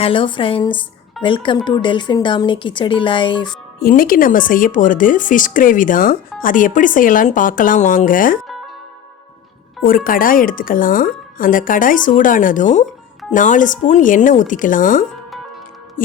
Hello friends, welcome to டெல்ஃபின் டாமினி kichadi life. இன்றைக்கி நம்ம செய்ய போகிறது ஃபிஷ் கிரேவி தான். அது எப்படி செய்யலான்னு பார்க்கலாம் வாங்க. ஒரு கடாய் எடுத்துக்கலாம். அந்த கடாய் சூடானதும் 4 ஸ்பூன் எண்ணெய் ஊற்றிக்கலாம்.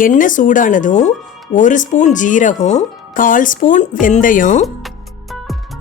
எண்ணெய் சூடானதும் 1 ஸ்பூன் ஜீரகம், 1/4 ஸ்பூன் வெந்தயம்,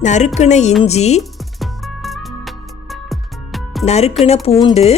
நறுக்குன இஞ்சி, நறுக்குன பூண்டு,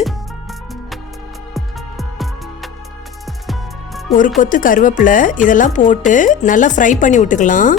ஒரு கொத்து கருவேப்பிலை இதெல்லாம் போட்டு நல்லா ஃப்ரை பண்ணி விட்டுக்கலாம்.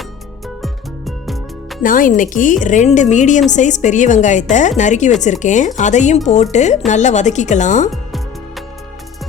நான் இன்றைக்கி 2 மீடியம் சைஸ் பெரிய வெங்காயத்தை நறுக்கி வச்சுருக்கேன். அதையும் போட்டு நல்லா வதக்கிக்கலாம்.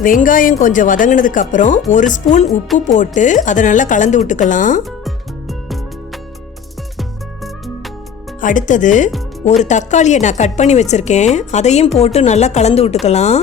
வெங்காயம் கொஞ்சம் வதங்கினதுக்கப்புறம் 1 ஸ்பூன் உப்பு போட்டு அதை நல்லா கலந்து விட்டுக்கலாம். அடுத்தது ஒரு தக்காளியை நான் கட் பண்ணி வச்சுருக்கேன். அதையும் போட்டு நல்லா கலந்து விட்டுக்கலாம்.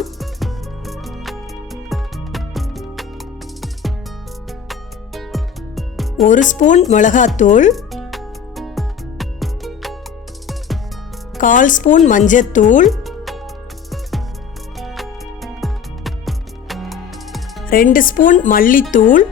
ஒரு ஸ்பூன் மிளகாத்தூள், 1/4 ஸ்பூன் மஞ்சத்தூள், 2 ஸ்பூன் மல்லித்தூள்,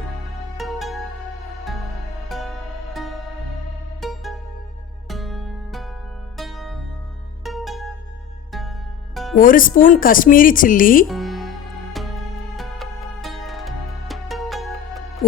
1 ஸ்பூன் காஷ்மீரி சில்லி,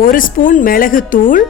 1 ஸ்பூன் மிளகுத்தூள்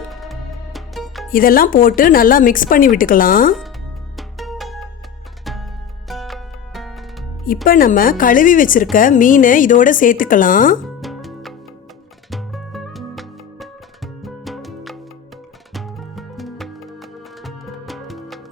இதெல்லாம் போட்டு நல்லா மிக்ஸ் பண்ணி விட்டுக்கலாம். இப்போ நம்ம கழுவி வச்சிருக்க மீனை இதோட சேர்த்துக்கலாம்.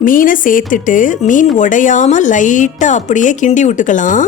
மீனை சேர்த்துட்டு மீன் உடையாமல் லைட்டாக அப்படியே கிண்டி விட்டுக்கலாம்.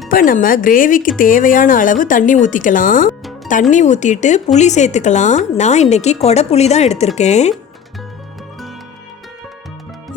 இப்போ நம்ம கிரேவிக்கு தேவையான அளவு தண்ணி ஊற்றிக்கலாம். தண்ணி ஊற்றிட்டு புளி சேர்த்துக்கலாம். நான் இன்றைக்கி கொடை புளி தான் எடுத்திருக்கேன்.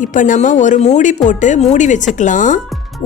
இப்போ நம்ம ஒரு மூடி போட்டு மூடி வச்சுக்கலாம்.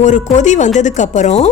ஒரு கொதி வந்ததுக்கப்புறம்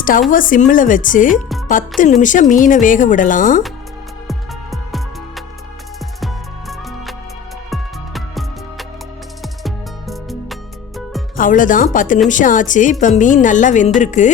ஸ்டவ்வை சிம்மில் வச்சு 10 நிமிஷம் மீனை வேக விடலாம். அவ்வளோதான், 10 நிமிஷம் ஆச்சு. இப்போ மீன் நல்லா வெந்திருக்கு.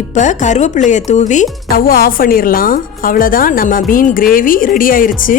இப்போ கருவேப்பிலையை தூவி ஸ்டவ் ஆஃப் பண்ணிடலாம். அவ்வளோதான், நம்ம மீன் கிரேவி ரெடி ஆயிருச்சு.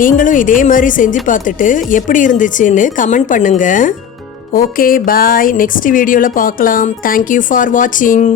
நீங்களும் இதே மாதிரி செஞ்சு பார்த்துட்டு எப்படி இருந்துச்சுன்னு கமெண்ட் பண்ணுங்கள். ஓகே, பாய். நெக்ஸ்ட் வீடியோவில் பார்க்கலாம். தேங்க்யூ ஃபார் வாட்சிங்.